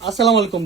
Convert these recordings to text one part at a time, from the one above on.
আসসালামু আলাইকুম।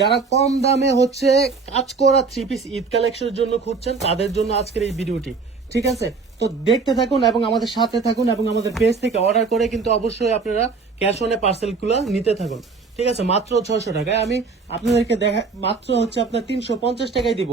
যারা কম দামে হচ্ছে কাজ করা থ্রি পিস ঈদ কালেকশনের জন্য খুঁজছেন তাদের জন্য আজকের এই ভিডিওটি। ঠিক আছে, তো দেখতে থাকুন এবং আমাদের সাথে থাকুন এবং আমাদের পেজ থেকে অর্ডার করে কিন্তু অবশ্যই আপনারা ক্যাশ অনে পার্সেলগুলো নিতে থাকুন। ঠিক আছে, মাত্র 600 টাকায় আমি আপনাদেরকে দেখা, মাত্র হচ্ছে আপনার 350 টাকায় দিব।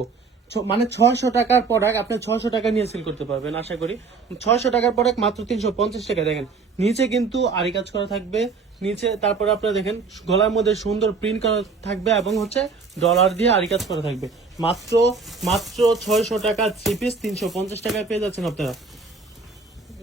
মানে 600 টাকার প্রোডাক্ট আপনি 600 টাকা নিয়ে সেল করতে পারবেন আশা করি। 600 টাকার প্রোডাক্ট মাত্র 350 টাকা। দেখেন নিচে কিন্তু আরি কাজ করা থাকবে, নিচে তারপরে আপনারা দেখেন গলার মধ্যে সুন্দর প্রিন্ট করা থাকবে এবং হচ্ছে ডলার দিয়ে আরি কাজ করা থাকবে। মাত্র মাত্র 600 টাকা থ্রি পিস 350 টাকায় পেয়ে যাচ্ছেন আপনারা।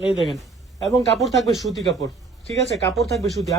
এই দেখেন, এবং কাপড় থাকবে সুতি কাপড়। ঠিক আছে, কাপড় থাকবে সুতি।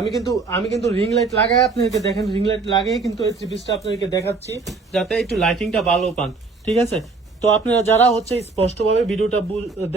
আমি কিন্তু রিং লাইট লাগাই আপনাদেরকে, দেখেন রিং লাইট লাগিয়ে কিন্তু এই থ্রি পিসটা আপনাদেরকে দেখাচ্ছি যাতে একটু লাইটিংটা ভালো পান। ঠিক আছে, তো আপনারা যারা হচ্ছে স্পষ্টভাবে ভিডিওটা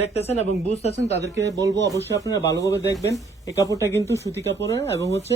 দেখতেছেন এবং বুঝতেছেন তাদেরকে বলবো অবশ্যই আপনারা ভালোভাবে দেখবেন। এই কাপড়টা কিন্তু সুতি কাপড়ের এবং হচ্ছে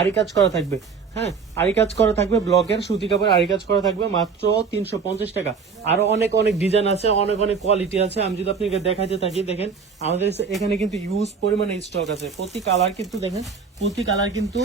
আরি কাজ করা থাকবে। হ্যাঁ, আরি কাজ করা থাকবে, ব্লকের সুতি কাপড় আরি কাজ করা থাকবে মাত্র 350 টাকা। আরো অনেক অনেক ডিজাইন আছে, অনেক অনেক কোয়ালিটি আছে। আমি যদি আপনাকে দেখাতে থাকি, দেখেন আমাদের এখানে কিন্তু ইউজ পরিমাণে স্টক আছে। প্রতি কালার কিন্তু দেখেন, প্রতি কালার কিন্তু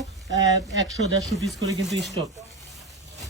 100-150 পিস করে কিন্তু স্টক।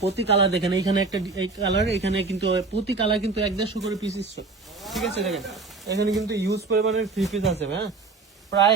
প্রতি কালার দেখেন, এইখানে একটা এই কালার, এখানে কিন্তু প্রতি কালার কিন্তু 150 করে পিস স্টক। ঠিক আছে, দেখেন এখানে কিন্তু ইউজ পরিমাণের থ্রি পিস আছে। হ্যাঁ,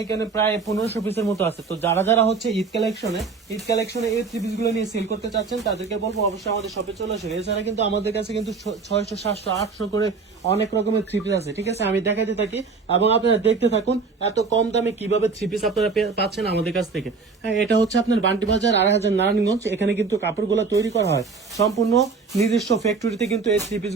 এখানে প্রায় 1500 পিসের মতো আছে। তো যারা যারা হচ্ছে ঈদ কালেকশনে এই থ্রি পিস গুলো নিয়ে সেল করতে চাচ্ছেন তাদেরকে বলবো অবশ্যই আমাদের শপে চলে আসুন। এছাড়া কিন্তু আমাদের কাছে কিন্তু 600, 700, 800 করে অনেক রকমের থ্রি পিস আছে। ঠিক আছে, আমি দেখাতে থাকি এবং আপনারা দেখতে থাকুন এত কম দামে কিভাবে থ্রি পিস আপনারা পাচ্ছেন আমাদের কাছ থেকে। হ্যাঁ, এটা হচ্ছে আপনার বান্টি বাজার 2500 নারায়ণগঞ্জ। এখানে কিন্তু কাপড়গুলো তৈরি করা হয় সম্পূর্ণ নিজস্ব ফ্যাক্টরিতে, কিন্তু এই থ্রি পিস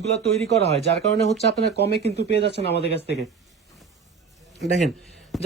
গুলো তৈরি করা হয়, যার কারণে হচ্ছে আপনারা কমে কিন্তু পেয়ে যাচ্ছেন আমাদের কাছ থেকে। দেখেন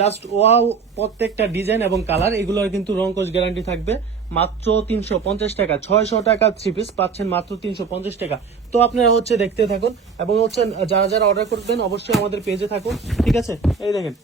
জাস্ট ওয়াও, প্রত্যেকটা ডিজাইন এবং কালার এগুলোর কিন্তু রংকশ গ্যারান্টি থাকবে। মাত্র 350 টাকা, 600 টাকা থ্রি পিস পাচ্ছেন মাত্র 350 টাকা। তো আপনারা হচ্ছে দেখতে থাকুন এবং হচ্ছে যারা যারা অর্ডার করবেন অবশ্যই আমাদের পেজে থাকুন। ঠিক আছে, এই দেখেন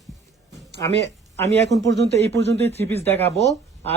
আমি আমি এখন পর্যন্ত এই পর্যন্তই থ্রি পিস দেখাবো।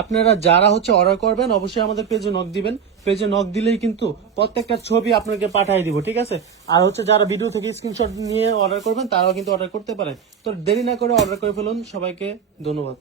আপনারা যারা হচ্ছে অর্ডার করবেন অবশ্যই আমাদের পেজে নক দিবেন। পেজে নক দিলেই কিন্তু প্রত্যেকটা ছবি আপনাকে পাঠিয়ে দিব। ঠিক আছে, আর হচ্ছে যারা ভিডিও থেকে স্ক্রিনশট নিয়ে অর্ডার করবেন তারাও কিন্তু অর্ডার করতে পারেন। তো দেরি না করে অর্ডার করে ফেলুন। সবাইকে ধন্যবাদ।